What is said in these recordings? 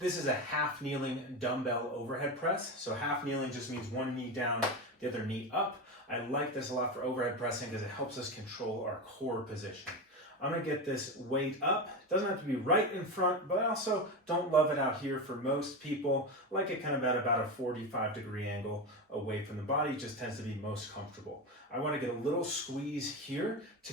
This is a half kneeling dumbbell overhead press. So half kneeling just means one knee down, the other knee up. I like this a lot for overhead pressing because it helps us control our core position. I'm gonna get this weight up. It doesn't have to be right in front, but I also don't love it out here. For most people, like it kind of at about a 45-degree angle away from the body, just tends to be most comfortable. I wanna get a little squeeze here to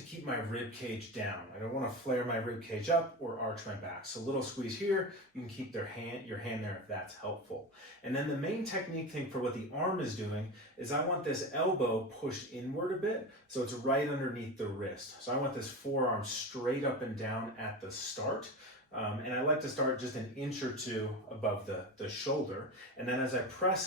keep my rib cage down. I don't wanna flare my rib cage up or arch my back. So a little squeeze here, you can keep your hand there if that's helpful. And then the main technique thing for what the arm is doing is I want this elbow pushed inward a bit, so it's right underneath the wrist. So I want this forearm straight up and down at the start. And I like to start just an inch or two above the shoulder. And then as I press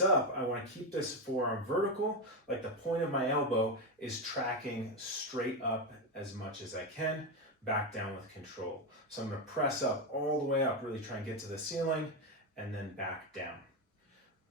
up, I want to keep this forearm vertical, like the point of my elbow is tracking straight up as much as I can, back down with control. So I'm going to press up all the way up, really try and get to the ceiling, and then back down.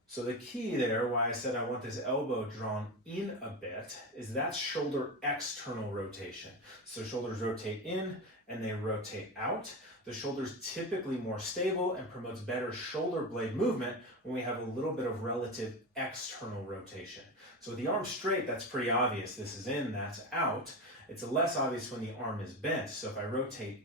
So the key there, why I said I want this elbow drawn in a bit, is that's shoulder external rotation. So shoulders rotate in and they rotate out. The shoulder's typically more stable and promotes better shoulder blade movement when we have a little bit of relative external rotation. So with the arm straight, that's pretty obvious. This is in, that's out. It's less obvious when the arm is bent. So if I rotate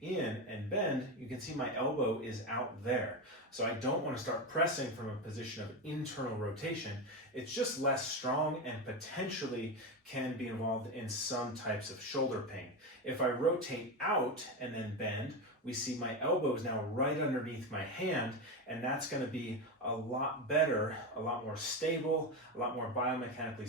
in and bend, you can see my elbow is out there. So I don't want to start pressing from a position of internal rotation. It's just less strong and potentially can be involved in some types of shoulder pain. If I rotate out and then bend, we see my elbow is now right underneath my hand, and that's going to be a lot better, a lot more stable, a lot more biomechanically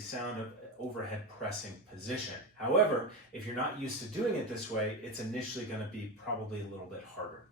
sound of overhead pressing position. However, if you're not used to doing it this way, it's initially going to be probably a little bit harder.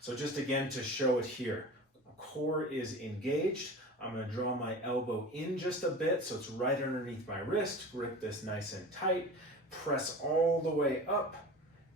So just again to show it here, core is engaged. I'm going to draw my elbow in just a bit so it's right underneath my wrist, grip this nice and tight, press all the way up,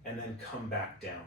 and then come back down.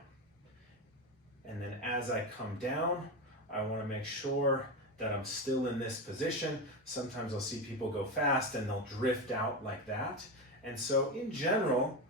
And then as I come down, I want to make sure that I'm still in this position. Sometimes I'll see people go fast and they'll drift out like that. And so in general,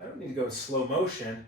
I don't need to go in slow motion,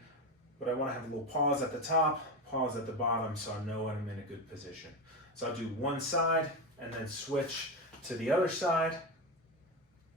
but I want to have a little pause at the top, pause at the bottom, so I know when I'm in a good position. So I'll do one side and then switch to the other side.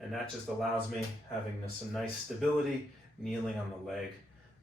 And that just allows me having some nice stability, kneeling on the leg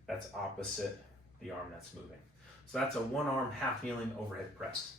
that's opposite the arm that's moving. So that's a one arm half kneeling overhead press.